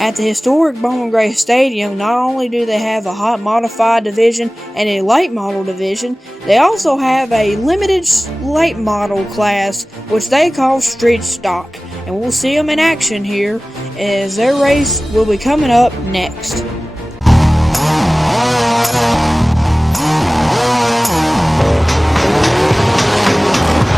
At the historic Bowman Gray Stadium, not only do they have a hot modified division and a late model division, they also have a limited late model class, which they call Street Stock. And we'll see them in action here as their race will be coming up next.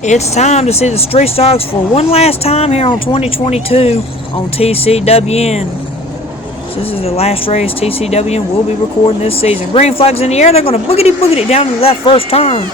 It's time to see the Street Stocks for one last time here on 2022 on TCWN. So this is the last race TCWN will be recording this season. Green flags in the air. They're going to boogity down to that first turn.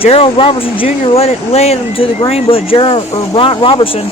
Gerald Robertson Jr. led him to the green, but Bryant Robertson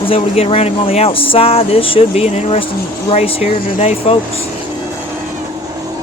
was able to get around him on the outside. This should be an interesting race here today, folks.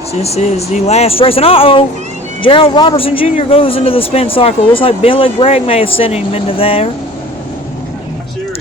So this is the last race, and Gerald Robertson Jr. goes into the spin cycle. Looks like Billy Gregg may have sent him into there.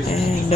And,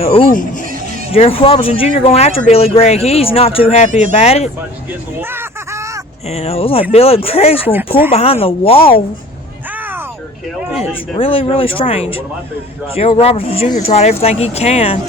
Gerald Robertson Jr. going after Billy Gregg. He's not too happy about it. And it looks like Billy Gregg's going to pull behind the wall. That is really, really strange. Gerald Robertson Jr. tried everything he can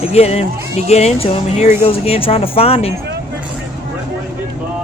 to get into him, and here he goes again trying to find him.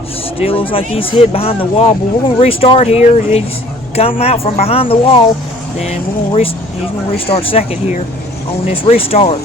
Still looks like he's hid behind the wall, but we're going to restart here. He's come out from behind the wall, and he's going to restart second here on this restart.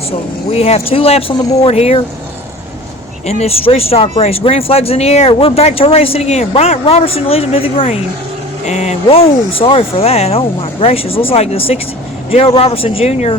So we have 2 laps on the board here in this street stock race. Green flags in the air. We're back to racing again. Bryant Robertson leads him to the green. And whoa, sorry for that. Oh my gracious. Looks like Gerald Robertson Jr.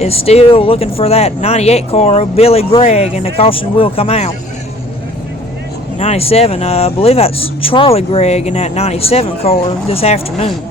is still looking for that 98 car of Billy Gregg, and the caution will come out. 97, I believe that's Charlie Gregg in that 97 car this afternoon.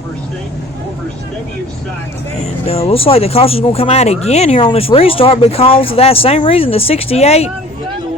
And looks like the caution's going to come out again here on this restart because of that same reason. The 68,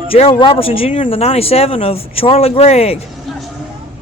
Gerald Robertson Jr. and the 97 of Charlie Gregg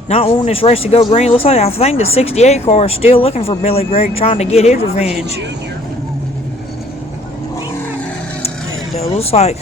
not wanting this race to go green. Looks like I think the 68 car is still looking for Billy Gregg, trying to get his revenge. And looks like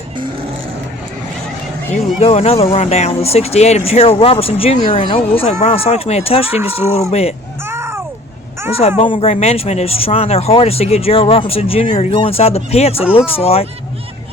here we go, another rundown. The 68 of Gerald Robertson Jr. And looks like Brian Sykes may have touched him just a little bit. Looks like Bowman Gray management is trying their hardest to get Gerald Robertson Jr. to go inside the pits, it looks like.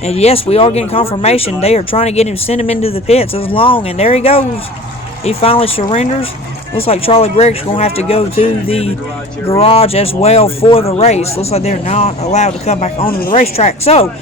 And yes, we are getting confirmation. They are trying to get him, send him into the pits as long. And there he goes. He finally surrenders. Looks like Charlie Gregg's going to have to go to the garage as well for the race. Looks like they're not allowed to come back onto the racetrack. So,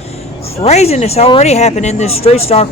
craziness already happened in this street stock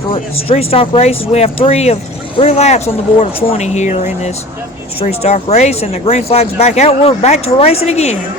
race. We have three laps on the board of 20 here in this street stock race, and the green flag's back out. We're back to racing again.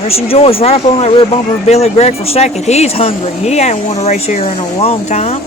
Christian Joyce right up on that rear bumper of Billy Gregg for second. He's hungry. He ain't won a race here in a long time.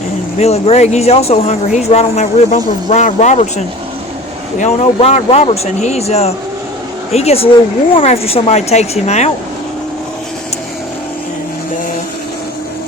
And Billy Gregg, he's also hungry. He's right on that rear bumper of Bryant Robertson. We all know Bryant Robertson. He gets a little warm after somebody takes him out.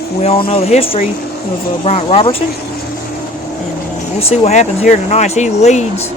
And we all know the history of Bryant Robertson. And we'll see what happens here tonight. He leads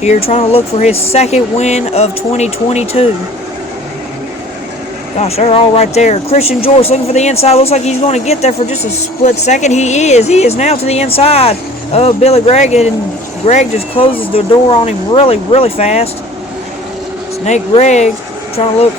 here, trying to look for his second win of 2022. Gosh, they're all right there. Christian Joyce looking for the inside. Looks like he's going to get there for just a split second. He is. He is now to the inside of Billy Gregg, and Gregg just closes the door on him really, really fast. Snake Gregg trying to look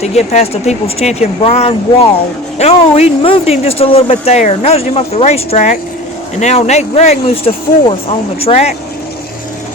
to get past the People's Champion Brian Wall. Oh, he moved him just a little bit there. Nosed him up the racetrack. And now Nate Gregg moves to 4th on the track.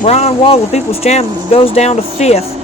Brian Wall, the People's Champion, goes down to 5th.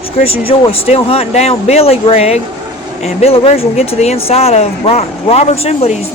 It's Christian Joyce still hunting down Billy Gregg. And Billy Gregg's going to get to the inside of Bryant Robertson, but he's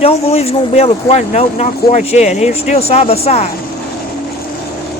don't believe he's going to be able to quite, nope, not quite yet. They're still side by side.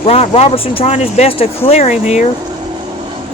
Bryant Robertson trying his best to clear him here.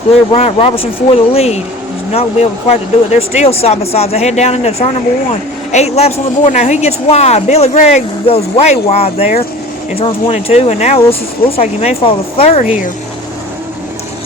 Clear Bryant Robertson for the lead. He's not going to be able quite to do it. They're still side by side. They head down into turn number 1. 8 laps on the board. Now he gets wide. Billy Gregg goes way wide there in turns 1 and 2. And now looks like he may fall to 3rd here.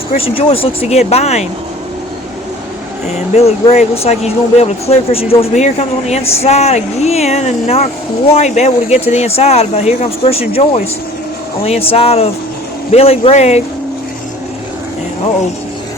Christian Joyce looks to get by him. And Billy Gregg looks like he's going to be able to clear Christian Joyce. But here comes on the inside again, and not quite able to get to the inside. But here comes Christian Joyce on the inside of Billy Gregg. And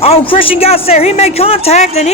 Oh, Christian got there. He made contact, and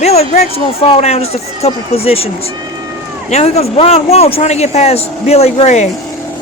Billy Gregg's going to fall down just a couple positions. Now here comes Brian Wall trying to get past Billy Gregg.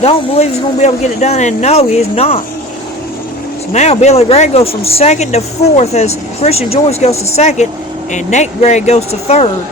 Don't believe he's going to be able to get it done, and no, he is not. So now Billy Gregg goes from second to fourth as Christian Joyce goes to second, and Nate Gregg goes to third.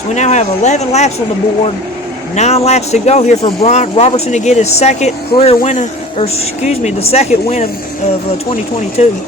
So we now have 11 laps on the board. 9 laps to go here for Brian Robertson to get his second career win, the second win of 2022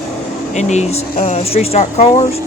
in these street stock cars.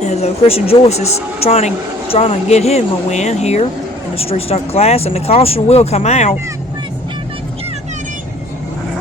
As Christian Joyce is trying to get him a win here in the street stock class, and the caution will come out.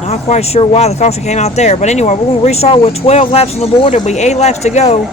Not quite sure why the caution came out there, but anyway, we're going to restart with 12 laps on the board. There'll be 8 laps to go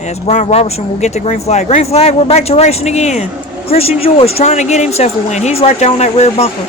as Brian Robertson will get the green flag. Green flag, we're back to racing again. Christian Joyce trying to get himself a win. He's right there on that rear bumper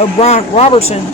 of Brian Robertson.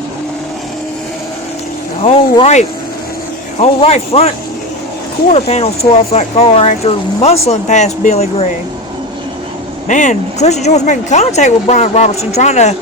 All right, front quarter panels tore off that car after muscling past Billy Gregg. Man, Christian Joyce making contact with Brian Robertson, trying to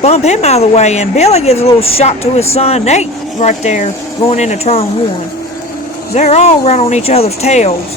bump him out of the way, and Billy gives a little shot to his son Nate right there going into turn 1. They're all right on each other's tails.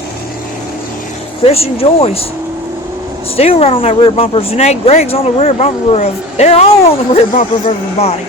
Christian Joyce still right on that rear bumper. Nate Gregg's on the rear bumper of. They're all on the rear bumper of everybody.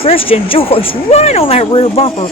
Christian Joyce right on that rear bumper.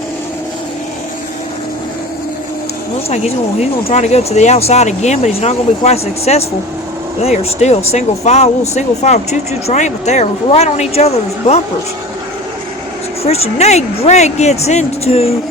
Looks like he's gonna try to go to the outside again, but he's not gonna be quite successful. They are still little single file choo-choo train, but they're right on each other's bumpers. So Nate Gregg gets into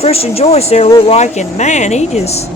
Christian Joyce there, look like, and man, there's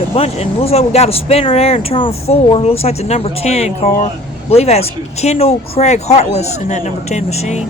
a bunch, and looks like we got a spinner there in turn 4. Looks like the number 10 car. I believe that's Kendall Craig Heartless in that number 10 machine.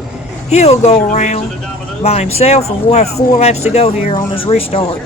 He'll go around by himself, and we'll have 4 laps to go here on this restart.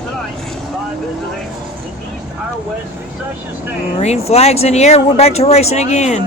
Green flags in the air. We're back to racing again.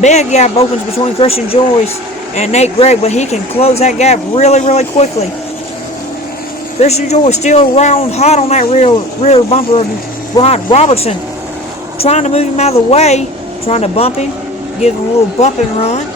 Big gap opens between Christian Joyce and Nate Gregg, but he can close that gap really, really quickly. Christian Joyce still round hot on that rear bumper of Brian Robertson. Trying to move him out of the way. Trying to bump him. Give him a little bump and run.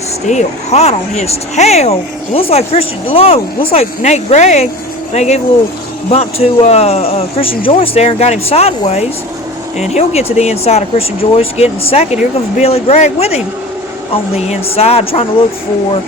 Still hot on his tail. Looks like Nate Gregg may give a little bump to Christian Joyce there and got him sideways. And he'll get to the inside of Christian Joyce, getting second. Here comes Billy Gregg with him on the inside, trying to look for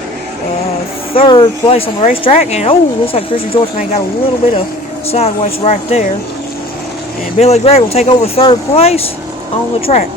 third place on the racetrack. And looks like Christian Joyce may got a little bit of sideways right there. And Billy Gregg will take over third place on the track.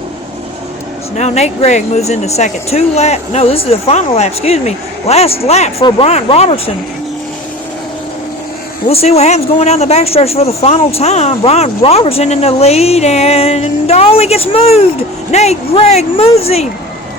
So now Nate Gregg moves into second. This is the final lap, last lap for Brian Robertson. We'll see what happens going down the backstretch for the final time. Brian Robertson in the lead, and he gets moved. Nate Gregg moves him.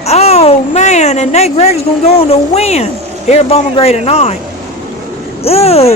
Oh man, and Nate Gregg is going to go on to win here at Bowman Grade tonight.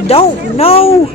Don't know.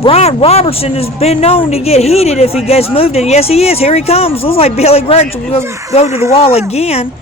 Brian Robertson has been known to get heated if he gets moved, and yes, he is. Here he comes. Looks like Billy Gregg will go to the wall again.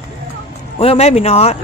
Well, maybe not.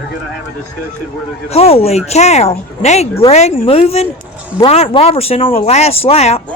Holy cow. Nate Gregg moving Brian Robertson on the last lap.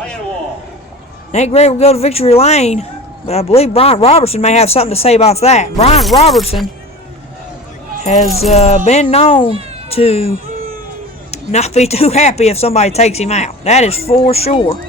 Nate Gregg will go to victory lane, but I believe Brian Robertson may have something to say about that. Brian Robertson has been known to not be too happy if somebody takes him out. That is for sure.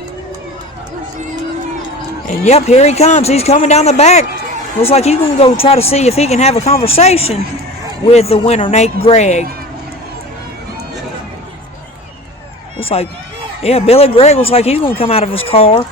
And yep, here he comes. He's coming down the back. Looks like he's going to go try to see if he can have a conversation with the winner, Nate Gregg. Looks like, Billy Gregg looks like he's going to come out of his car.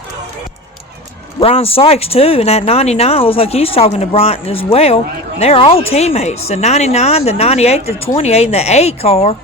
Brian Sykes, too, in that 99 looks like he's talking to Brian as well. They're all teammates. The 99, the 98, the 28, and the 8 car.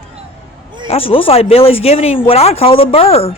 That looks like Billy's giving him what I call the bird.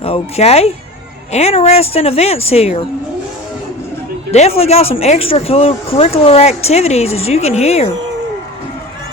Okay. Interesting events here. Definitely got some extracurricular activities, as you can hear.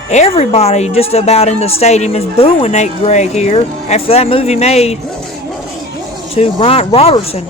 Everybody just about in the stadium is booing Nate Gregg here after that move he made to Brian Robertson.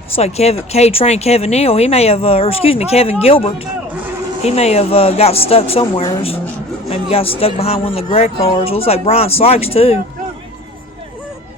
Looks like K-Train Kevin Neal, he may have, Kevin Gilbert, he may have got stuck somewhere. Maybe got stuck behind one of the Gregg cars. Looks like Brian Sykes, too.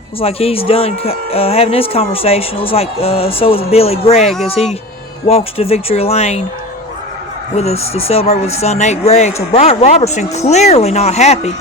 Looks like he's done having this conversation. Looks like so is Billy Gregg as he walks to victory lane with us to celebrate with his son Nate Gregg. So Bryant Robertson clearly not happy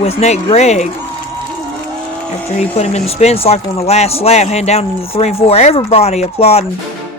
with Nate Gregg after he put him in the spin cycle on the last lap, heading down into the 3 and 4. Everybody applauding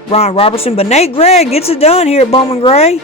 Bryant Robertson, but Nate Gregg gets it done here at Bowman Gray.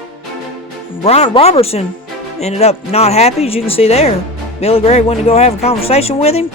Bryant Robertson ended up not happy, as you can see there. Billy Gregg went to go have a conversation with him,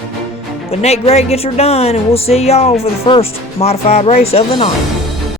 but Nate Gregg gets her done, and we'll see y'all for the first modified race of the night.